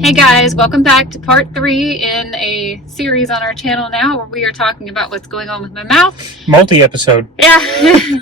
Hey guys, welcome back to part 3 in a series on our channel now where we are talking about what's going on with my mouth. Multi-episode. Yeah.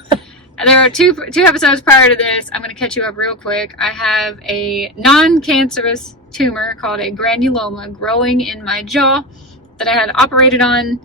There are two episodes prior to this. I'm going to catch you up real quick. I have a non-cancerous tumor called a granuloma growing in my jaw that I had operated on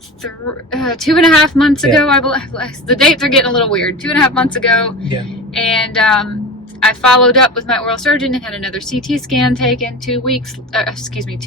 2.5 months ago. I believe the dates are getting a little weird. 2.5 months ago. Yeah. And I followed up with my oral surgeon and had another CT scan taken 2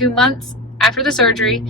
months after the surgery.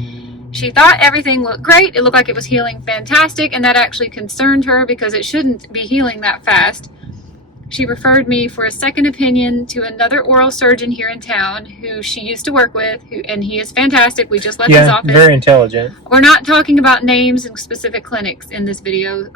She thought everything looked great. It looked like it was healing fantastic, and that actually concerned her because it shouldn't be healing that fast. She referred me for a second opinion to another oral surgeon here in town who she used to work with, and he is fantastic. We just left his office. Very intelligent. We're not talking about names and specific clinics in this video.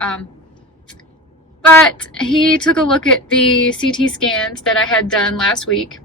But he took a look at the CT scans that I had done last week,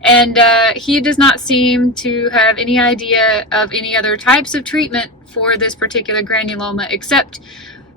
and he does not seem to have any idea of any other types of treatment for this particular granuloma, except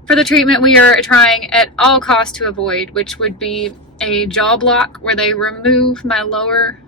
for the treatment we are trying at all costs to avoid, which would be a jaw block where they remove my lower,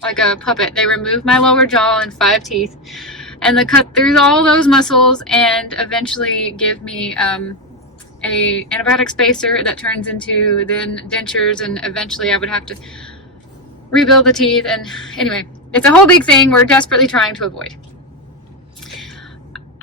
like a puppet, they remove my lower jaw and 5 teeth, and they cut through all those muscles and eventually give me a antibiotic spacer that turns into then dentures, and eventually I would have to rebuild the teeth. And anyway, it's a whole big thing we're desperately trying to avoid.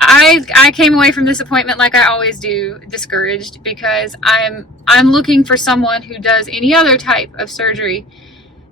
I came away from this appointment, like I always do, discouraged, because I'm looking for someone who does any other type of surgery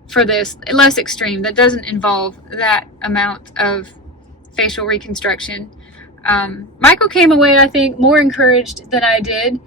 for this, less extreme, that doesn't involve that amount of facial reconstruction. Michael came away, I think, more encouraged than I did.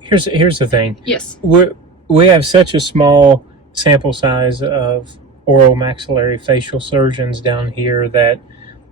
Here's the thing. Yes. We have such a small sample size of oral maxillary facial surgeons down here that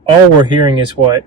all we're hearing is what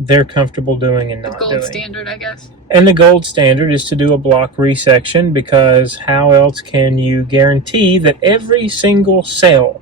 they're comfortable doing and not doing. The gold standard, I guess. And the gold standard is to do a block resection, because how else can you guarantee that every single cell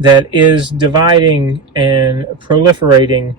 that is dividing and proliferating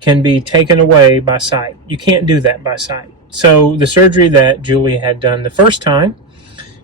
can be taken away by sight? You can't do that by sight. So the surgery that Julie had done the first time,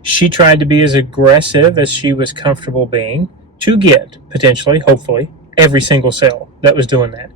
she tried to be as aggressive as she was comfortable being to get, potentially, hopefully, every single cell that was doing that.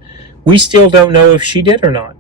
We still don't know if she did or not.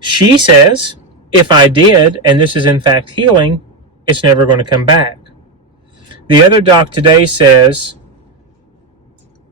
She says, if I did, and this is in fact healing, it's never going to come back. The other doc today says,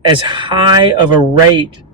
as high of a rate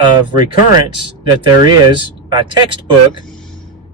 of recurrence that there is by textbook,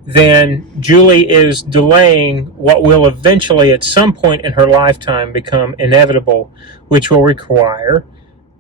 then Julie is delaying what will eventually at some point in her lifetime become inevitable, which will require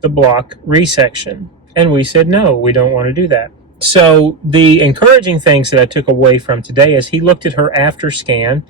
the block resection. And we said, no, we don't want to do that. So the encouraging things that I took away from today is he looked at her after scan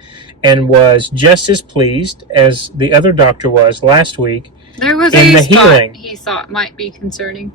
and was just as pleased as the other doctor was last week. There was a spot he thought might be concerning.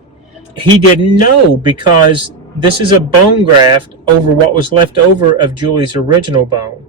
He didn't know, because this is a bone graft over what was left over of Julie's original bone.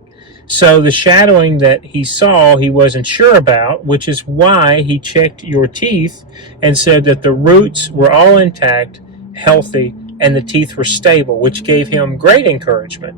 So the shadowing that he saw, he wasn't sure about, which is why he checked your teeth and said that the roots were all intact, healthy, and the teeth were stable, which gave him great encouragement.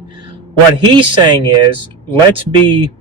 What he's saying is, let's be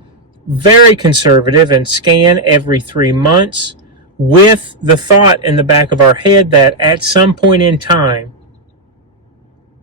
very conservative and scan every 3 months, with the thought in the back of our head that at some point in time,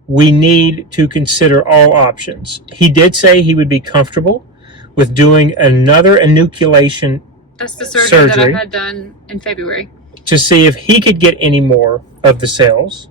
we need to consider all options. He did say he would be comfortable with doing another enucleation. That's the surgery that I had done in February, to see if he could get any more of the cells.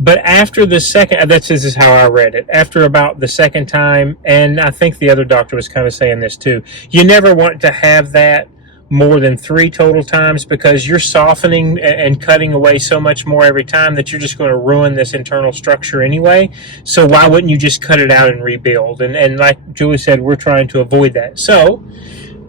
But after the second, this is how I read it, after about the second time, and I think the other doctor was kind of saying this too, you never want to have that more than 3 total times, because you're softening and cutting away so much more every time that you're just going to ruin this internal structure anyway. So why wouldn't you just cut it out and rebuild? And like Julie said, we're trying to avoid that. So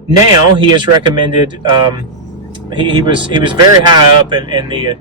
now he has recommended, he was very high up in the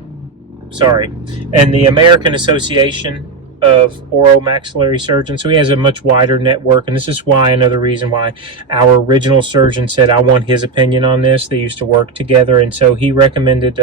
American Association of Oral Maxillary Surgeons, so he has a much wider network, and this is why, another reason why our original surgeon said, I want his opinion on this. They used to work together, and so he recommended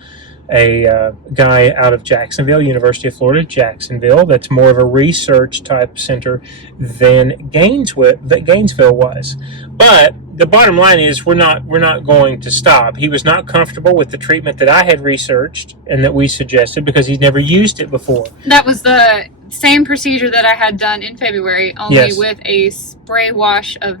guy out of Jacksonville, University of Florida, Jacksonville. That's more of a research type center than Gainesville was. But the bottom line is we're not going to stop. He was not comfortable with the treatment that I had researched and that we suggested because he's never used it before. That was the same procedure that I had done in February, only Yes. with a spray wash of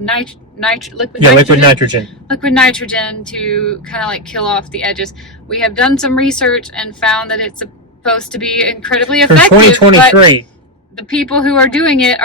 liquid Liquid nitrogen. Liquid nitrogen to kind of like kill off the edges. We have done some research and found that it's supposed to be incredibly For effective. 2023. But the people who are doing it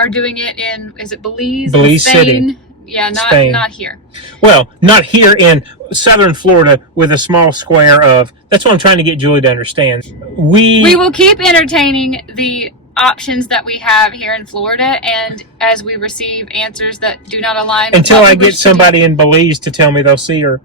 in, is it Belize? Belize Spain? City. Yeah, Spain. not here. Well, not here in southern Florida with a small square of. That's what I'm trying to get Julie to understand. We will keep entertaining the options that we have here in Florida, and as we receive answers that do not align with until what I we get wish to somebody in Belize to tell me they'll see her.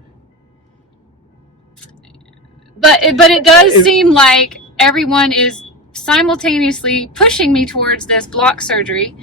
But it does seem like everyone is simultaneously pushing me towards this block surgery,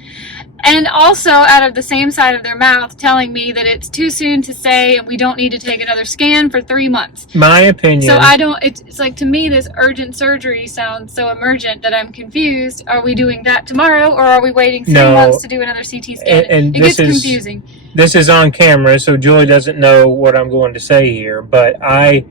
and also out of the same side of their mouth telling me that it's too soon to say and we don't need to take another scan for 3 months. My opinion. So I don't, it's like, to me, this urgent surgery sounds so emergent that I'm confused. Are we doing that tomorrow, or are we waiting 3 months to do another CT scan? And it gets confusing. This is on camera, so Julie doesn't know what I'm going to say here, but I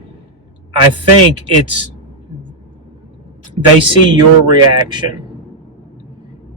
think they see your reaction.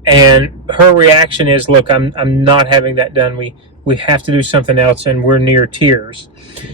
And her reaction is, look, I'm not having that done. We have to do something else, and we're near tears.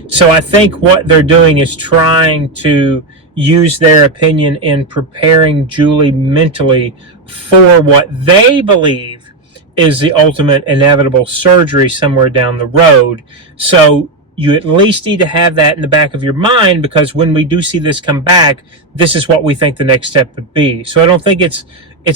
So I think what they're doing is trying to use their opinion in preparing Julie mentally for what they believe is the ultimate inevitable surgery somewhere down the road. So you at least need to have that in the back of your mind, because when we do see this come back, this is what we think the next step would be. So I don't think it's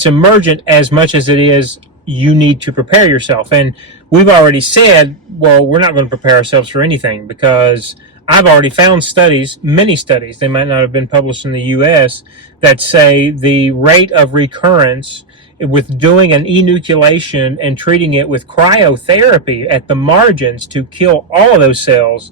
emergent as much as it is you need to prepare yourself. And we've already said, well, we're not going to prepare ourselves for anything, because I've already found studies, many studies, they might not have been published in the U.S., that say the rate of recurrence with doing an enucleation and treating it with cryotherapy at the margins to kill all of those cells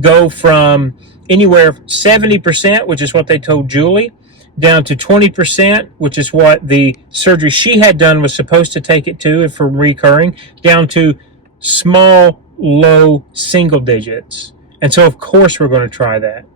go from anywhere 70%, which is what they told Julie, down to 20%, which is what the surgery she had done was supposed to take it to for recurring, down to small, low single digits. And so, of course, we're going to try that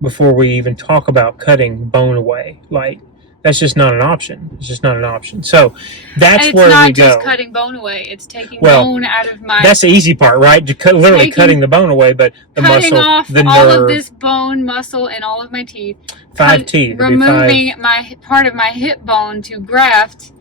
before we even talk about cutting bone away. Like, that's just not an option. It's just not an option. So that's where we go. It's not just cutting bone away. It's taking bone out of my... That's the easy part, right? Literally cutting the bone away, but the muscle, off the all nerve. Of this bone, muscle, and all of my teeth. 5 teeth. Removing my part of my hip bone to graft.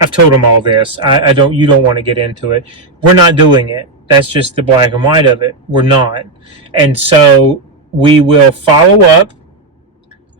I've told them all this. You don't want to get into it. We're not doing it. That's just the black and white of it. We're not. And so we will follow up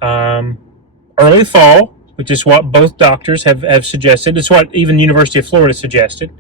early fall, which is what both doctors have suggested. It's what even the University of Florida suggested,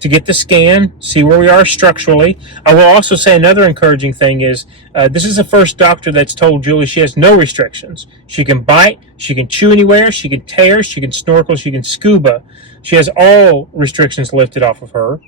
to get the scan, see where we are structurally. I will also say another encouraging thing is this is the first doctor that's told Julie she has no restrictions. She can bite, she can chew anywhere, she can tear, she can snorkel, she can scuba. She has all restrictions lifted off of her.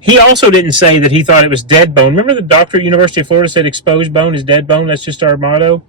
He also didn't say that he thought it was dead bone. Remember the doctor at University of Florida said exposed bone is dead bone? That's just our motto.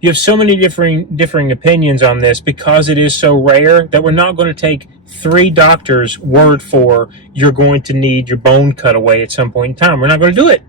You have so many differing opinions on this because it is so rare that we're not going to take 3 doctors' word for you're going to need your bone cut away at some point in time. We're not going to do it.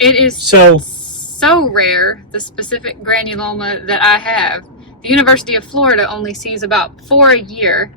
It is so rare, the specific granuloma that I have. The University of Florida only sees about 4 a year.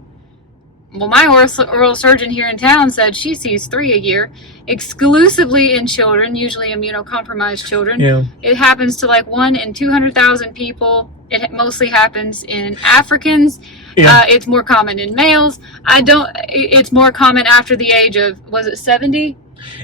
Well, my oral surgeon here in town said she sees 3 a year, exclusively in children, usually immunocompromised children. Yeah. It happens to like 1 in 200,000 people. It mostly happens in Africans. Yeah. It's more common in males. It's more common after the age of, was it 70?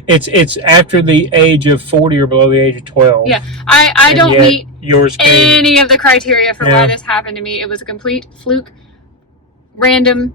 It's after the age of 40 or below the age of 12. Yeah. I don't meet any of the criteria for why this happened to me. It was a complete fluke, random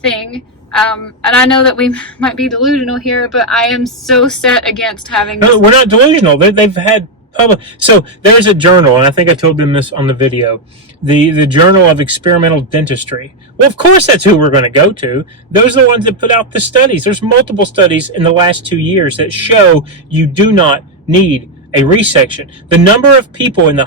thing, and I know that we might be delusional here, but I am so set against having this. No, we're not delusional. They've had public. So there's a journal, and I think I told them this on the video, the Journal of Experimental Dentistry. Well, of course that's who we're going to go to. Those are the ones that put out the studies. There's multiple studies in the last 2 years that show you do not need a resection. The number of people in the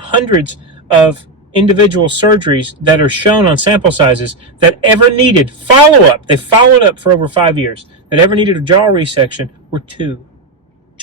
hundreds of individual surgeries that are shown on sample sizes that ever needed follow-up. They followed up for over 5 years. That ever needed a jaw resection were two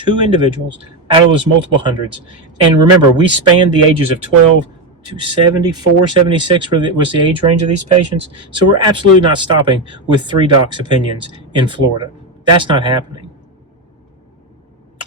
individuals out of those multiple hundreds. And remember, we spanned the ages of 12 to 74, 76 was the age range of these patients. So we're absolutely not stopping with 3 docs' opinions in Florida. That's not happening.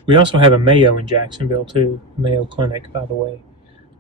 We also have a Mayo in Jacksonville too, Mayo Clinic, by the way.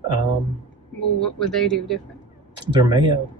Well, what would they do different? They're Mayo.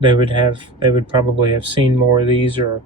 They would probably have seen more of these, or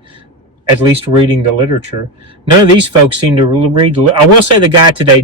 at least reading the literature. None of these folks seem to read. I will say the guy today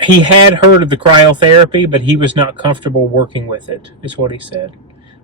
he had heard of the cryotherapy, but he was not comfortable working with it, is what he said.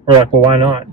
We're like, well, why not?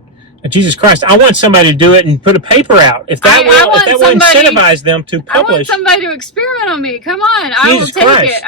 And Jesus Christ, I want somebody to do it and put a paper out. If that will incentivize them to publish. I want somebody to experiment on me. Come on, I will take it.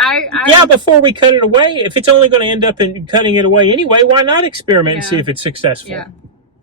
Yeah, before we cut it away, if it's only going to end up in cutting it away anyway, why not experiment and see if it's successful? Yeah.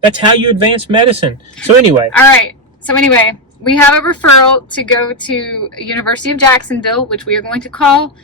That's how you advance medicine. So anyway. All right. So anyway, we have a referral to go to University of Jacksonville, which we are going to call.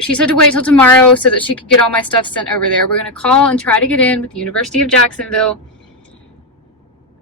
She said to wait till tomorrow so that she could get all my stuff sent over there. We're going to call and try to get in with the University of Jacksonville.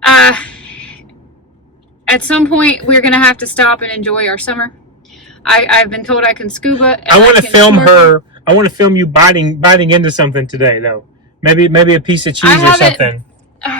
At some point, we're going to have to stop and enjoy our summer. I've been told I can scuba. I want to film her. I want to film you biting into something today, though. Maybe a piece of cheese or something.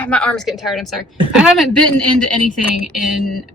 My arm's getting tired. I'm sorry. I haven't bitten into anything in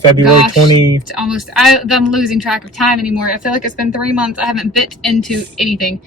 February 20. Almost. I'm losing track of time anymore. I feel like it's been 3 months. I haven't bit into anything.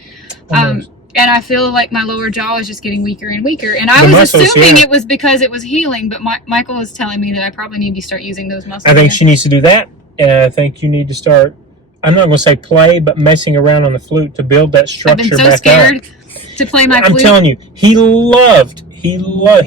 And I feel like my lower jaw is just getting weaker and weaker. And I was assuming it was because it was healing, but Michael is telling me that I probably need to start using those muscles. I think she needs to do that. And I think you need to start, I'm not going to say play, but messing around on the flute to build that structure back up. I've been so scared to play my flute. I'm telling you, he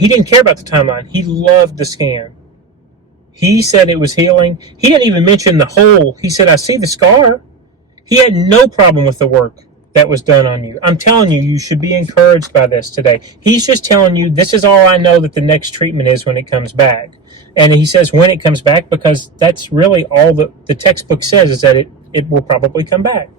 didn't care about the timeline. He loved the scan. He said it was healing. He didn't even mention the hole. He said, I see the scar. He had no problem with the work that was done on you. I'm telling you, you should be encouraged by this today. He's just telling you, this is all I know that the next treatment is when it comes back. And he says when it comes back, because that's really all the textbook says, is that it will probably come back.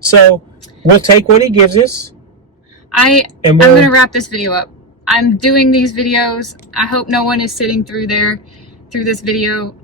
So we'll take what he gives us. I'm going to wrap this video up. I'm doing these videos. I hope no one is sitting through this video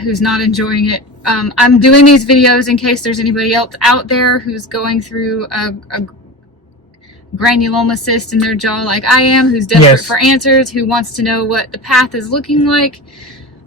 who's not enjoying it. I'm doing these videos in case there's anybody else out there who's going through a granuloma cyst in their jaw like I am, who's desperate for answers, who wants to know what the path is looking like.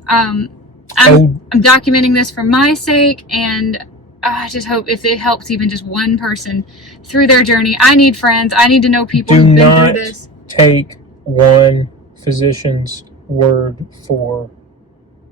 I'm documenting this for my sake, and I just hope if it helps even just one person through their journey. I need friends. I need to know people who've been through this. Take one physician's word for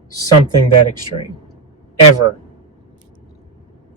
something that extreme. Ever.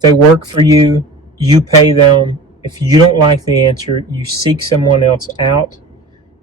They work for you. You pay them. If you don't like the answer, you seek someone else out.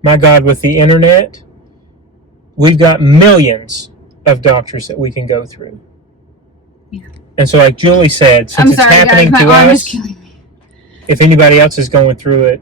My God, with the internet, we've got millions of doctors that we can go through. Yeah. And so, like Julie said, since it's happening to us, if anybody else is going through it,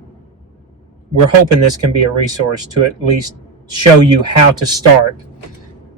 we're hoping this can be a resource to at least show you how to start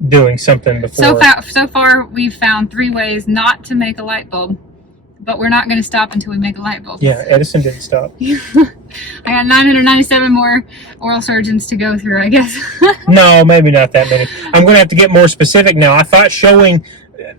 doing something before. So far, we've found 3 ways not to make a light bulb, but we're not going to stop until we make a light bulb. Yeah, Edison didn't stop. I got 997 more oral surgeons to go through, I guess. No, maybe not that many. I'm going to have to get more specific now. I thought showing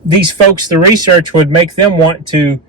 these folks the research would make them want to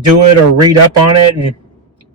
do it or read up on it, and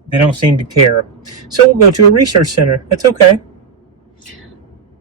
they don't seem to care. So we'll go to a research center. That's okay.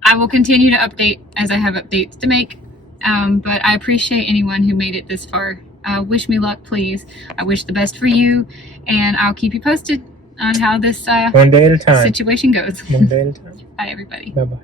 I will continue to update as I have updates to make, but I appreciate anyone who made it this far. Wish me luck, please. I wish the best for you, and I'll keep you posted on how this one day at a time situation goes. One day at a time. Bye, everybody. Bye-bye.